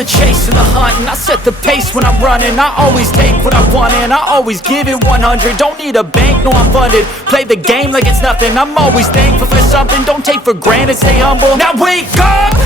the chase and the hunt, and I set the pace when I'm running. I always take what I want and I always give it 100. Don't need a bank, no I'm funded. Play the game like it's nothing. I'm always thankful for something. Don't take for granted, stay humble. Now wake up!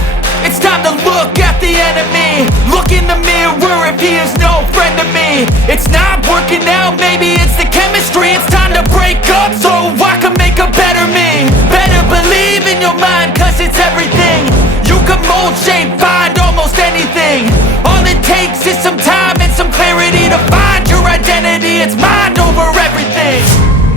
It's time to look at the enemy. Look in the mirror if he is no friend to me. It's not working out, maybe it's the chemistry. It's time to break up so I can make a better me. Better believe in your mind, cause it's everything. You can mold, shape, find almost anything. All it takes is some time and some clarity to find your identity. It's mind over everything.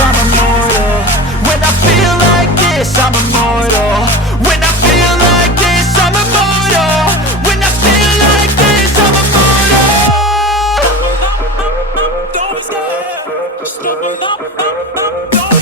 I'm immortal. When I feel like this, I'm immortal. When I feel like this, I'm immortal. When I feel like this, I'm immortal. Don't stop, stepping up, don't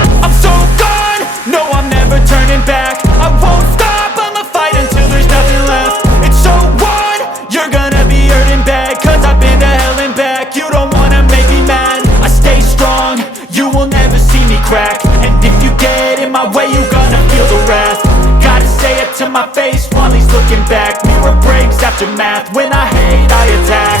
back. I won't stop, I'ma fight until there's nothing left. It's so on, you're gonna be hurting bad, cause I've been to hell and back. You don't wanna make me mad, I stay strong, you will never see me crack. And if you get in my way, you're gonna feel the wrath. Gotta say it to my face while he's looking back. Mirror breaks after math, when I hate I attack.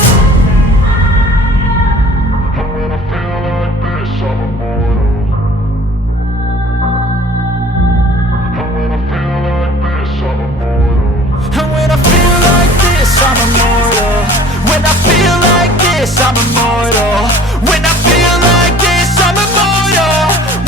I'm immortal. When I feel like this, I'm immortal. When I feel like this, I'm immortal.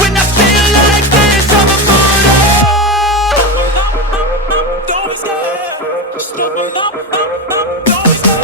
When I feel like this, I'm immortal. Don't stop, stepping up, don't stop.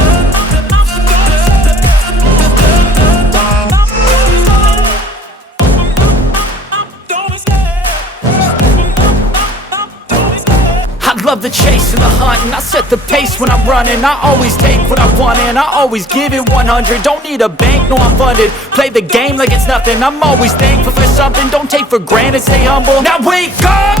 Love the chase and the hunt, and I set the pace when I'm running. I always take what I want and I always give it 100. Don't need a bank, no I'm funded. Play the game like it's nothing. I'm always thankful for something. Don't take for granted, stay humble. Now wake up!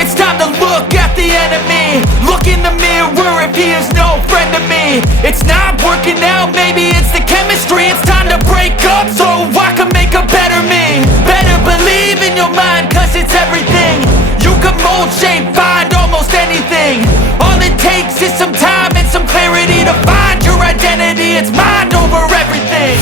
It's time to look at the enemy. Look in the mirror if he is no friend to me. It's not working out, maybe it's the chemistry. It's time to break up so I can make a better me. Better believe in your mind, cause it's everything. You can mold, shape, find almost anything. All it takes is some time and some clarity to find your identity. It's mind over everything.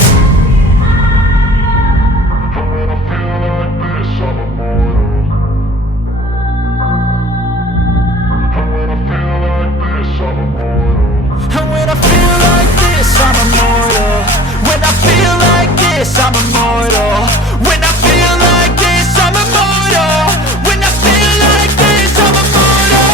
And when I feel like this, I'm immortal. When I feel like this, I'm immortal. When I feel like this, I'm immortal. When I feel like this, I'm immortal.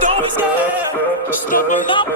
Don't stop, stepping up,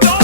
don't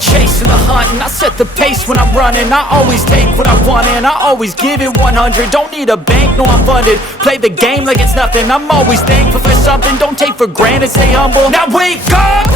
chase and the hunt, and I set the pace when I'm running. I always take what I want and I always give it 100. Don't need a bank, no I'm funded. Play the game like it's nothing. I'm always thankful for something. Don't take for granted, stay humble. Now wake up,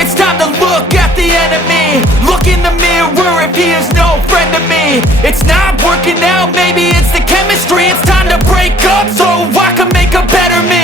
it's time to look at the enemy. Look in the mirror if he is no friend to me. It's not working out, maybe it's the chemistry. It's time to break up so I can make a better me.